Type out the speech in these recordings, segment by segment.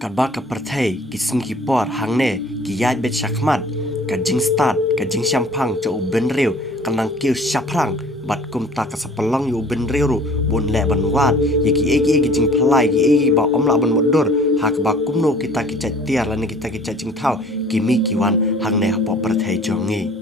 Kadba ka perthai ki singki por hangne ki yaj bet shakmat ka jing start ka jing shampang cho uben riu kanang kiu shaprang bat kum ta ka sapalong yu uben riu ru bon le ban wat ye ki egi jing phlai ki egi ba omla ban modur hak ba kumno kita ki chat tiar lan kita ki chat jing thau ki mi ki wan hangne hapo perthai jongi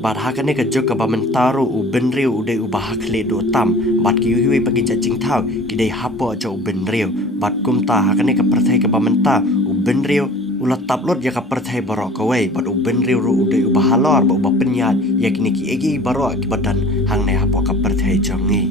bat hakane ka jok ka ba mentaru uben riu ude ubah khle do tam bat ki yu pagi chat jing thau ki dei hapo cho uben riu bat kum ta hakane ka perthai ka ba menta uben riu ulat taplot ya ka perthai barok kawai bat uben riu ru ude ubah halor ba ubah penyat yakni ki egi barok ki badan hangne hapo ka perthai jongi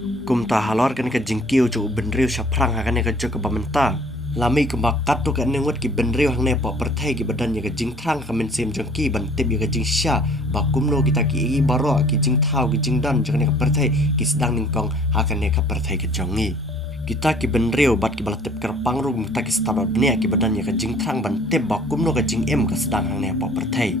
kum ta halor kan ka jingkiu cho uben riu shaprang hakane ka jok ka ba menta lami kemakat tu kan nengut ki benriu hang ne po perthai ki badan ya ka jing thrang ka men sem jong ki ban tip ya ka jing sha ba kumno kita ki baro ki jing thau ki jing dan jong ne ka perthai ki sedang ningkong ha kan ne ka perthai ka jongi kita ki benriu bat ki balatip kerpang ru kita ki starot ne ki badan ya ka jing thrang ban tip ba kumno ka jing em ka sedang hang ne po perthai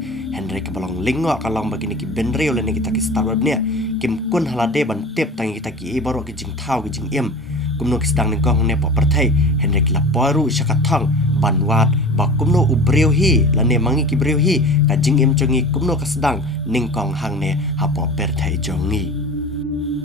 Henry ka balong lingo ka long bagini ki benriu le ne kita ki starot ne kim kun halade ban tip tang kita ki baro ki jing thau ki jing em kumno ki sedang ningkong ne po perthai Henry la poru syakathang banwat ba kumno ubreu hi lane mangi ki breu hi ka jing em chongi kumno ka sedang ningkong hang ne hapo perthai jongi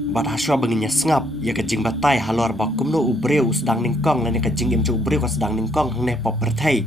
bat haswa banginya sngap ya ka jing batai halor ba kumno ubreu sedang ningkong lane ka jing em chu ubreu ka sedang ningkong hang ne po perthai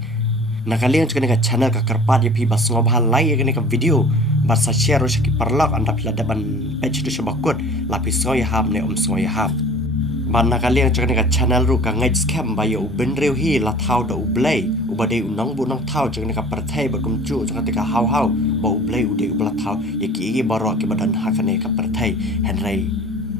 nakalian chukane ka channel ka karpat ya pi bas ngob hal lai ya ka video bat sa share ki parlak anda pila daban page tu sebakut lapis soy ham ne soy ham Mana kalian cakap dengan channel ru ka ngaj scam ba yo ben reu hi la thau da ublai ubade unang bu nang thau cakap dengan perthai ba kumchu cakap tika hau ba ublai ude ubla thau ye ki baro ki badan hakane ka perthai henrai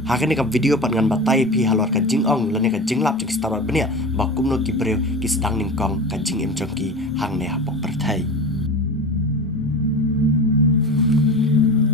hakane ka video pat ngan batai pi halor ka jing ong lane ka jing lap cik starat benia ba kumno ki breu ki sedang ningkong ka jing em chongki hang ne hapok perthai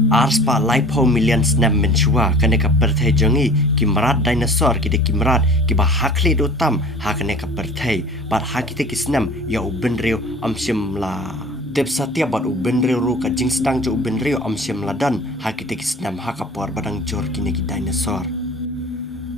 Arspa laipo million snam menchua kane ka perthai jongi kimrat dinosaur ki de kimrat ki ba hakli do tam hakane ka perthai bat hakite ki snam ya uben reu amsim la tep satia bat uben reu ru ka jing sedang jo uben reu amsim la dan hakite ki snam hakapor badang jor kine ki dinosaur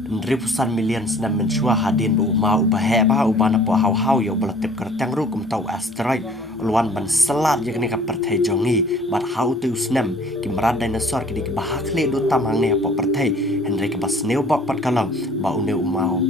ribuan million snam menchua hadin bu mau bahe ba ubana po hau ya bala tep kertang ru kum tau asteroid luan ban selat ya kene ka perthai jongi bat hau tu snam ki marad dinosaur ki di bahak le do tam hang ne po perthai henry ka bas neu bak pat kalang ba uneu mau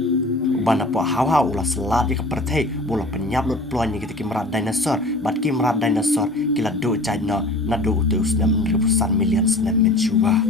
ubana po hau ula selat ya ka perthai bola penyap lot ploan ya ki marad dinosaur bat ki marad dinosaur ki la do china na do tu snam ribuan million snam menchua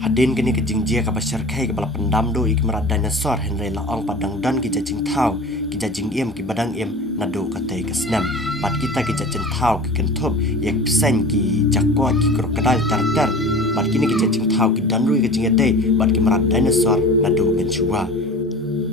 Hadin kini ke jingjia ka pasar kai ke bala pendam do ik merat dinosaur henry la ong padang dan ki jajing thau ki jajing em ki badang em na do ka tai ka snam bat kita ki jajing thau ki kenthop yak psen ki jakot ki krokodil tar bat kini ki jajing thau ki danru ki jing dei bat ki merat dinosaur na do menchua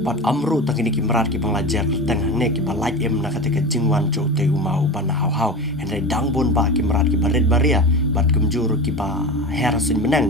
bat amru tak kini ki merat ki panglajar tang ne ki balai em na ka te jingwan jo te umau ban hau henry dangbon ba ki merat ki baret baria bat kumjur ki ba herasin menang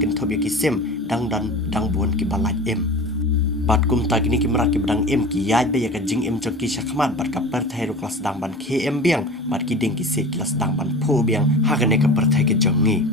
kentob ki sim dang dan dang buan ki balaj em bat kum tag ni ki merak ki badang em ki yaj be ya ka jing em chok ki shakmat bat ka perthai ru kelas dang ban km biang bat ki ding ki se kelas dang ban pho biang hakane ka perthai ki jongi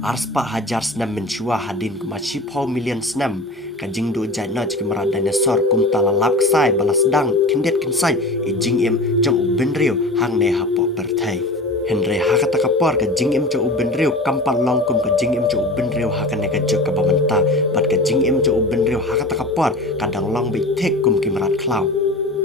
arspa hajar snam menchua hadin kuma chipho million snam ka jing do jai na ki merat dinosaur kum tala lap sai balas dang kindet kinsai e jing em chong uben riu hang ne hapo perthai Henry hakata kapor ka jing em cho uben riu kampan long kum ka jing em cho uben riu hakane ka jok ka bamanta bat ka jing em cho uben riu hakata kapor kadang long be tek kum ki merat klau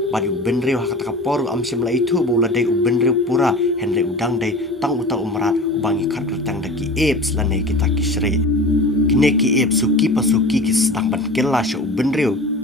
bat uben riu hakata kapor amsim la itu bola dei uben riu pura Henry udang dei tang uta umrat ubangi khat kertang daki apes lane kita kisre kine ki apes suki pasuki ki sedang ban kella sho uben riu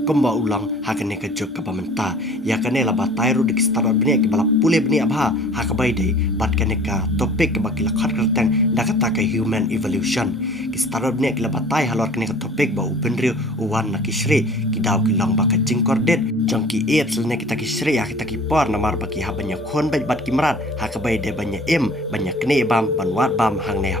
Kumba ulang hakane ka jok ka bamenta ya kane la batai ru dik start bni ki bala pule bni abha hakabai dei bat kane ka topik ka bakila khat kertang dakata ka human evolution ki start bni ki la batai halor kane ka topik ba uben riu uwan na kisri ki daw ki long ba ka jingkordet jongki apes ne kita kisri ya kita ki por namar ba ki ha banya khon bat ki marat hakabai de banya em banya kne bam banwat bam hang ne ha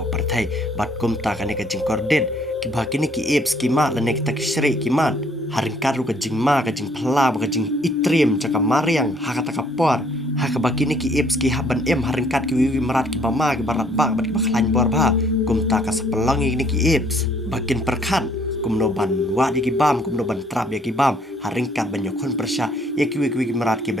perthai bat kumta kane ka jingkordet ki bakini ki apes ki ma lane kita kisri ki mat haring karu ka jing ma ka jing phala ka jing itriam caka mariang hakata kapor haka bakini ki apes ki haban em haring kat ki wiwi merat ki mama ki barat ba bat ki bakhlain bor ba kumta ka sapelangi ni ki apes bakin perkhan kumno ban wa di kibam kumno ban trap ya kibam haringkat banyak kon persya ya kiwi kimarat ki ba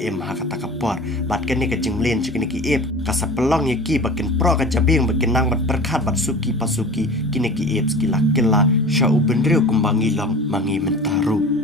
em ha kata kapor bat kan ni ka jinglen chikini ki ep kasa pelong ya ki bakin pro ka jabing bakin nang bat perkat bat suki pasuki kini ki ep skila kila sya ubendreu kumbangi long mangi mentaru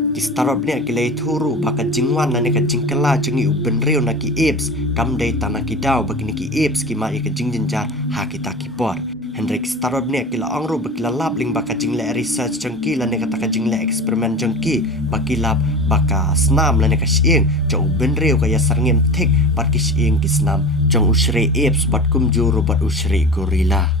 ki starop ni akilai thuru baka jingwan na ni ka jingkala jengi ubendreu na ki eps kamdai tanah ki daw bagini ki eps ki ma ya ka jingjenjar ha kita ki por Hendrik starop ni kila angro bakila labling baka jingle research jengki la ne kata ka jingle eksperimen jengki bakilab baka snam la ne ka sieng jong benreu ka ya sarngem tek bat ki sieng ki snam jong usre apes bat kum juru bat usre gorila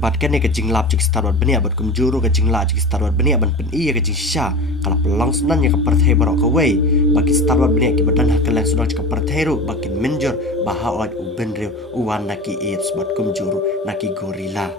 bat kan ne ka jinglab jik starop benia bat kum juru ka jingla jik starop benia ban pen iya ka jing sha kala pelang sunan ya ka perthai barok ka wei bagi starop benia ki badan hakalan sunan ka perthai ru bakin menjur bahawat ubenreu uwan naki apes bat kum juru naki gorila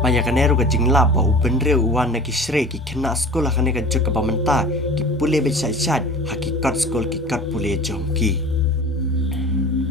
Maya kaneru ka jinglab ba ubenreu uwan naki shre ki kena sekolah kane ka jok ka bamenta ki pule be sat hakikat skol ki kat pule jongki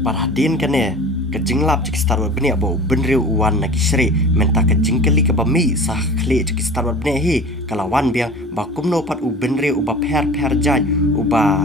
parhadin kane ka jinglab jik starwat benia ba ubenreu uwan naki shre menta ka jingkeli ka bami sah khle jik starwat benia hi kalawan biang ba kumno pat ubenreu uba per jan uba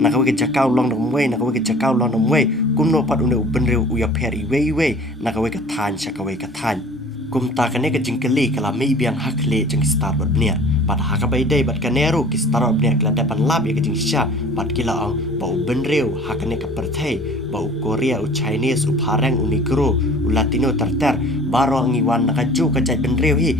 nakawe ke jakau long dom we nakawe ke jakau long dom we kumno pat une ubenreu uya per iwe nakawe ka than chakawe ka than kumta kane ka jingkeli kala mi biang hakle jeng starwat benia pat hakabai dai bat kaneru ki starwat benia kala dapan lab ya ka jing sha bat kila ang ba ubenreu hakane ka perthai ba Korea u Chinese u Parang u Negro u Latino terter baro ngiwan nakaju ka jai benreu hi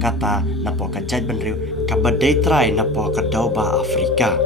kata napo ka jai benreu ka badai try napo ka dauba Afrika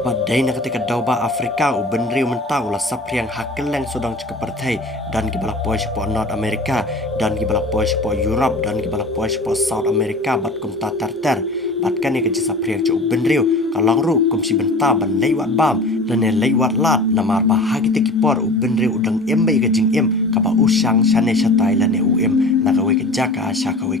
badai na ketika dauba Afrika u benreu mentau la sapriang hakeleng sodang cika perthai dan gibala poi sepo North America dan gibala poi sepo Europe dan gibala poi sepo South America bat kum ta terter bat kan ni keji sapriang cu benreu kalong ru kum si benta ban lewat bam dan lewat lat namar bahagi te kipor u benreu udang embe ka jing em ka ba usang sane satai la ne um na ka we ka jaka sha ka we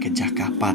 ka jaka pat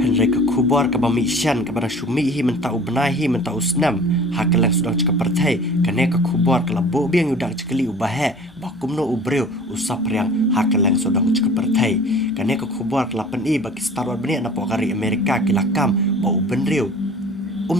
Henry ka kubor ka bami syan ka barang syumi hi mentau benai hi mentau snam hakelang sudang cika perthai kane ka kubor ka labo biang udak cikeli ubahe bakumno ubreu usap riang hakelang sudang cika perthai kane ka kubor ka lapen i bagi starwat benia napo kari Amerika kilakam ba ubenreu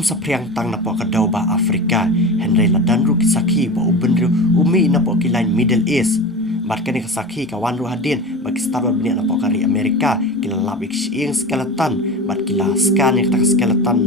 sapriang tang napo ka dauba Afrika Henry ladanru kisaki ba ubenreu umi napo kilain Middle East Barkan ka sakhi kawan ru hadin bagi starwat benia napo kari Amerika kila labik siing skeleton bat kila skan yang kata skeleton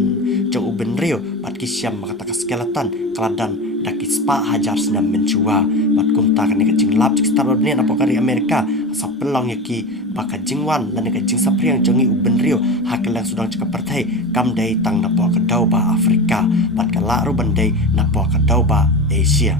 jauh benreu bat kisyam kata skeleton kaladan daki spa hajar senam mencua bat kumta kan ka jing lab starwat benia napo kari Amerika asa pelong yaki baka jingwan lan ka jing sapriang jongi ubenreu hakelang sudang cika perthai kamdai tang napo ka dauba Afrika bat kala ru bandai napo ka dauba Asia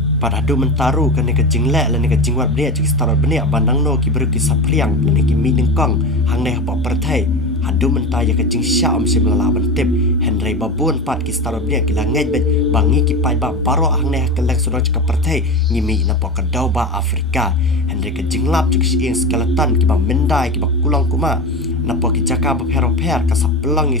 pada hadu mentaru kane ka jinglek lan ka jingwat benia cik starwat benia bandang no ki beru ki sapriang lan ki minengkong hang ne apa perthai hadu mentaya ka jing sya om sim lala bentip Henry babun pat ki starwat benia ki langej bet bangi ki pai ba baro hang ne keleng sudang cik perthai ngimi napo ka dauba Afrika Henry ka jinglap cik siing skeleton ki ba mendai ki ba kulang kuma napo ki jaka ba per ka sapelang ki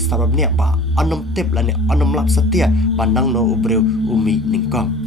starwat benia ba anom tip lan anom lap setia bandang no ubreu umi ningkong